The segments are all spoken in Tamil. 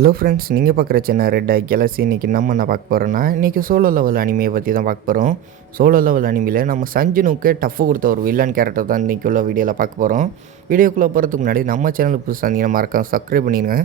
ஹலோ ஃப்ரெண்ட்ஸ், நீங்கள் பார்க்குற சின்ன ரெட் ஐ கேலக்ஸி. இன்றைக்கி நம்ம என்ன பார்க்க போகிறோன்னா, இன்றைக்கி சோலோ லெவல் அனிமையை பற்றி தான் பார்க்க போகிறோம். சோலோ லெவல் அனிமையில் நம்ம சஞ்சுனுக்கு டஃப் கொடுத்த ஒரு வில்லன் கேரக்டர் தான் இன்றைக்கி உள்ள வீடியோவில் பார்க்க போகிறோம். வீடியோக்குள்ளே போகிறதுக்கு முன்னாடி நம்ம சேனலுக்கு புதுசாக இருந்தீங்கன்னா மறக்காம சப்ஸ்கிரைப் பண்ணிடுங்க.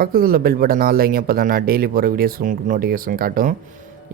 பக்கத்தில் பெல் பட்டன் ஆல் வைங்க, அப்போ தான் நான் டெய்லி போகிற வீடியோஸ் உங்களுக்கு நோட்டிஃபிகேஷன் காட்டும்.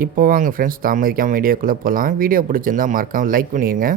இப்போ வாங்க ஃப்ரெண்ட்ஸ், தாமதிக்காமல் வீடியோக்குள்ளே போகலாம். வீடியோ பிடிச்சிருந்தால் மறக்காமல் லைக் பண்ணிடுங்க.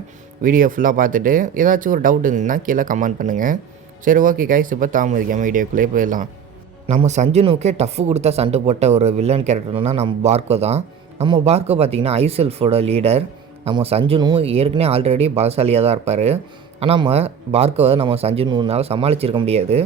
வீடியோ ஃபுல்லாக பார்த்துட்டு ஏதாச்சும் ஒரு டவுட் இருந்ததுன்னா கீழே கமெண்ட் பண்ணுங்கள். சரி, ஓகே கைஸ், இப்போ தாமதிக்காமல் வீடியோக்குள்ளே போயிடலாம். நம்ம சஞ்சுனுக்கே டஃப் கொடுத்தா சண்டை போட்ட ஒரு வில்லன் கேரக்டர்னா நம்ம பார்க்கோ தான். நம்ம பார்க்கோ பார்த்திங்கன்னா ஐசெல்ஃபோட லீடர். நம்ம சஞ்சுனு ஏற்கனவே ஆல்ரெடி பலசாலியாக தான் இருப்பார். ஆனால் நம்ம பார்க்கோவை நம்ம சஞ்சுனுனால் சமாளிச்சிருக்க முடியாது.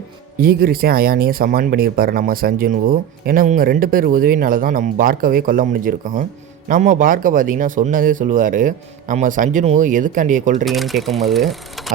ஈகிரிஸையும் அயானியும் சமான் பண்ணியிருப்பார் நம்ம சஞ்சுனுவு. ஏன்னா இவங்க 2 பேர் உதவினால தான் நம்ம பார்க்கோவே கொல்ல முடிஞ்சிருக்கோம். நம்ம பார்க்க பார்த்திங்கன்னா சொன்னதே சொல்லுவார். நம்ம சஞ்சுனுவு எதுக்காண்டியை கொல்றீங்கன்னு கேட்கும்போது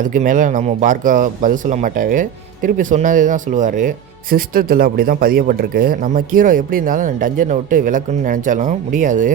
அதுக்கு மேலே நம்ம பார்க்க பதில் சொல்ல மாட்டார். திருப்பி சொன்னதே தான் சொல்லுவார். சிஸ்டத்தில் அப்படி தான் பதியப்பட்டிருக்கு. நம்ம ஹீரோ எப்படி இருந்தாலும் டஞ்சனை விட்டு விளக்குன்னு நினச்சாலும் முடியாது.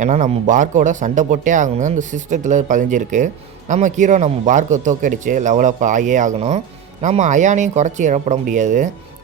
ஏன்னா நம்ம பார்க்கோட சண்டை போட்டே ஆகணும், அந்த சிஸ்டத்தில் பதிஞ்சிருக்கு. நம்ம ஹீரோ நம்ம பார்க்கோ தோக்கடிச்சு லெவலப் ஆகியே ஆகணும். நம்ம அயானையும் குறைச்சி இறப்பட முடியாது.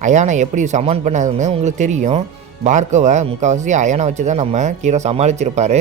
அயானை எப்படி சமான் பண்ணாதுன்னு உங்களுக்கு தெரியும். பார்க்கோவை முக்கால்வாசி அயானை வச்சு தான் நம்ம ஹீரோ சமாளிச்சிருப்பார்.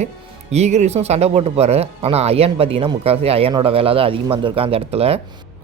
ஈகிரிஸும் சண்டை போட்டிருப்பார். ஆனால் அயான் பார்த்திங்கன்னா முக்கால்வாசி அயானோட வேலை தான் அதிகமாக இருந்திருக்கா அந்த இடத்துல.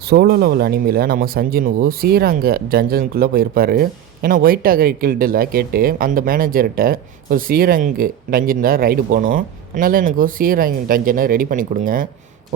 சோலோ லெவல் அனிமையில் நம்ம சஞ்சுனுவு சீராங்க டஞ்சனுக்குள்ளே போயிருப்பார். ஏன்னா ஒயிட் ஆகர் கில்டில் கேட்டு அந்த மேனேஜர்கிட்ட ஒரு சீரங்கு டஞ்சன் தான் ரைடு போகணும், அதனால் எனக்கு ஒரு சீரங் டஞ்சனை ரெடி பண்ணி கொடுங்க,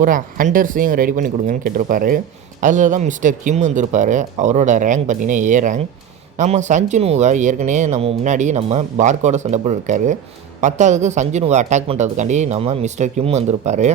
ஒரு ஹண்டர்ஸையும் ரெடி பண்ணி கொடுங்கன்னு கேட்டிருப்பாரு. அதில் தான் மிஸ்டர் கிம் வந்திருப்பார். அவரோட ரேங்க் பார்த்திங்கன்னா ஏ ரேங்க். நம்ம சஞ்சுனுவை ஏற்கனவே நம்ம முன்னாடி நம்ம பார்க்கோட சண்டை போட்டுருக்காரு. 10வது சஞ்சுனுவை அட்டாக் பண்ணுறதுக்காண்டி நம்ம மிஸ்டர் கிம் வந்திருப்பார்.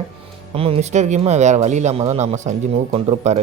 நம்ம மிஸ்டர் கிம்மை வேறு வழி இல்லாமல் தான் நம்ம சஞ்சுனுவை கொண்டிருப்பார்.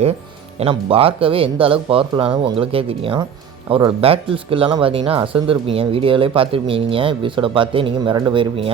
ஏன்னா பார்க்கவே எந்த அளவுக்கு பவர்ஃபுல்லானது உங்களுக்கே தெரியும். அவரோட பேட்டில் ஸ்கில்லெல்லாம் பார்த்தீங்கன்னா அசந்திருப்பீங்க. வீடியோவிலே பார்த்துருப்பீங்க, எபிசோடை பார்த்து நீங்கள் மிரண்டு போயிருப்பீங்க.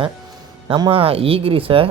நம்ம ஈகிரிஸை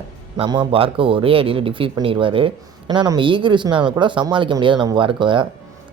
நம்ம பார்க்க ஒரே அடியில் டிஃபீட் பண்ணிடுவார். ஏன்னா நம்ம ஈகிரிஸ்னாலும் கூட சமாளிக்க முடியாது நம்ம பார்க்கவை.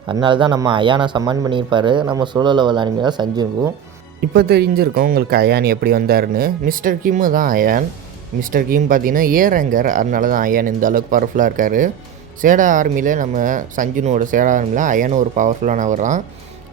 அதனால தான் நம்ம அயானை சமான் பண்ணியிருப்பார் நம்ம சோலோ லெவல் அனிமையில் சஞ்சுனுவும். இப்போ தெரிஞ்சிருக்கோம் உங்களுக்கு அயான் எப்படி வந்தாருன்னு. மிஸ்டர் கிம்மு தான் அயான். மிஸ்டர் கிம் பார்த்திங்கன்னா ஏ ரேங்கர், அதனால தான் அயான் இந்த அளவுக்கு பவர்ஃபுல்லாக இருக்கார். சேடா ஆர்மியில் நம்ம சஞ்சுனோட சேடா ஆர்மியில் அயான் ஒரு பவர்ஃபுல்லான வர்றான்.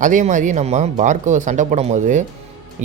அதே மாதிரி நம்ம பார்க்கோவை சண்டை போடும்போது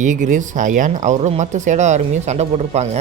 ஈகிரிஸ் அயான் அவரும் மற்ற சேடா ஆர்மியும் சண்டை போட்டிருப்பாங்க.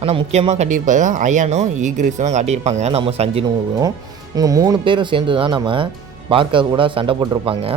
ஆனால் முக்கியமாக காட்டியிருப்பாங்க அயானும் ஈகிரிஸ் தான் காட்டியிருப்பாங்க நம்ம சஞ்சுனுவும். இவங்க 3 பேரும் சேர்ந்து தான் நம்ம பார்க்கோ கூட சண்டை போட்டிருப்பாங்க.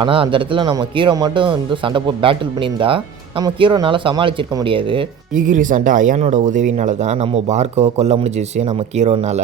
ஆனால் அந்த இடத்துல நம்ம ஹீரோ மட்டும் வந்து சண்டை போட்டு பேட்டில் பண்ணியிருந்தா நம்ம ஹீரோனால் சமாளிச்சிருக்க முடியாது. ஈகிரிஸ் அண்ட் அயானோட உதவினால தான் நம்ம பார்க்கோவை கொல்ல முடிஞ்சிச்சு நம்ம ஹீரோனால்.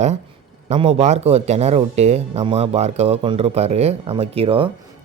நம்ம பார்க்கோவை திணற விட்டு நம்ம பார்க்கோவை கொண்டிருப்பார் நம்ம ஹீரோ.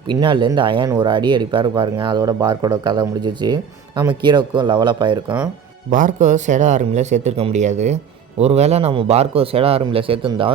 பின்னாலேருந்து அயான் ஒரு அடி அடிப்பார் பாருங்கள், அதோட பார்க்கோட கதை முடிஞ்சிச்சு. நம்ம ஹீரோவுக்கும் லெவலப் ஆகிருக்கோம். பார்க்கோவை சேடா ஆர்மியில் சேர்த்துருக்க முடியாது. ஒருவேளை நம்ம பார்க்கோ சேடா ஆர்மியில் சேர்த்துருந்தா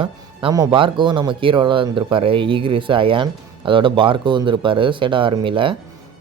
நம்ம பார்க்கோவும் நம்ம ஹீரோவில் இருந்திருப்பார். ஈகிரிஸ் அயான் அதோட பார்க்கோ இருந்திருப்பார் சேடா ஆர்மியில்.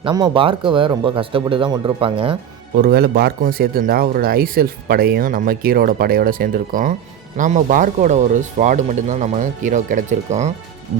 நம்ம பார்க்கோவை ரொம்ப கஷ்டப்பட்டு தான் கொண்டிருப்பாங்க. ஒருவேளை பார்க்கவும் சேர்த்துருந்தா அவரோட ஐசெல்ஃப் படையும் நம்ம ஹீரோட படையோடு சேர்ந்துருக்கோம். நம்ம பார்க்கோட ஒரு ஸ்வாடு மட்டும்தான் நம்ம ஹீரோ கிடச்சிருக்கோம்.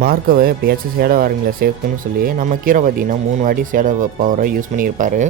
பார்க்கோவை எப்பயாச்சும் சேடா ஆர்மியில் சேர்க்கணும்னு சொல்லி நம்ம ஹீரோ பார்த்திங்கன்னா 3 வாட்டி சேடா பவரை யூஸ் பண்ணியிருப்பார்.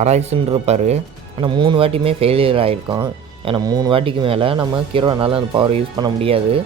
அராய்ஸுன்னு இருப்பார். ஆனால் 3 வாட்டியுமே ஃபெயிலியர் ஆகிருக்கோம். ஏன்னா 3 வாட்டிக்கு மேலே நம்ம ஹீரோனால் அந்த பவரை யூஸ் பண்ண முடியாது.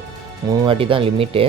3 வாட்டி தான் லிமிட்டு.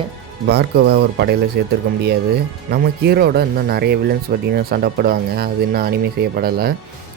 பார்க்கோவை ஒரு படையில் சேர்த்துருக்க முடியாது. நம்ம ஹீரோட இன்னும் நிறைய வில்லன்ஸ் பார்த்திங்கன்னா சண்டைப்படுவாங்க. அது இன்னும் அனிமே செய்யப்படலை.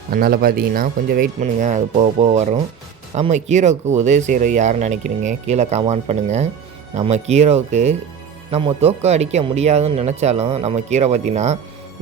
அதனால் பார்த்தீங்கன்னா கொஞ்சம் வெயிட் பண்ணுங்கள், அது போக போக வரும். நம்ம ஹீரோவுக்கு உதவி செய்கிற யாருன்னு நினைக்கிறீங்க கீழே கமெண்ட் பண்ணுங்கள். நம்ம ஹீரோவுக்கு நம்ம தோக்க அடிக்க முடியாதுன்னு நினச்சாலும் நம்ம ஹீரோ பார்த்திங்கன்னா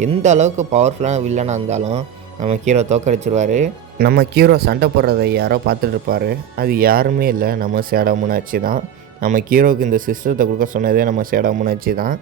எந்த அளவுக்கு பவர்ஃபுல்லான வில்லனாக இருந்தாலும் நம்ம ஹீரோ தோக்கடிச்சிருவார். நம்ம ஹீரோ சண்டை போடுறதை யாரோ பார்த்துட்டு இருப்பார். அது யாருமே இல்லை, நம்ம சேடா முனாச்சி தான். நம்ம ஹீரோவுக்கு இந்த சிஸ்டத்தை கொடுக்க சொன்னதே நம்ம சேடா முனாச்சி தான்.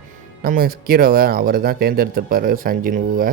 நம்ம ஹீரோவை அவர் தான் தேர்ந்தெடுத்திருப்பார் சஞ்சுனுவை.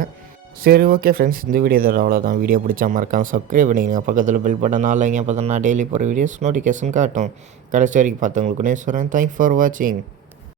சரி, ஓகே ஃப்ரெண்ட்ஸ், இந்த வீடியோ இதோட அவ்வளோதான். வீடியோ பிடிச்சா மறக்காமல் சப்ஸ்கிரைப் பண்ணிங்க. பக்கத்தில் பெல் பட்டன் ஆலைங்க, அப்போ தான் நான் டெய்லி போகிற வீடியோஸ் நோட்டிஃபிகேஷன் காட்டும். கடைசி வரைக்கும் பார்த்தவங்களுக்கு சொல்கிறேன். தேங்க்ஸ் ஃபார் வாட்சிங்.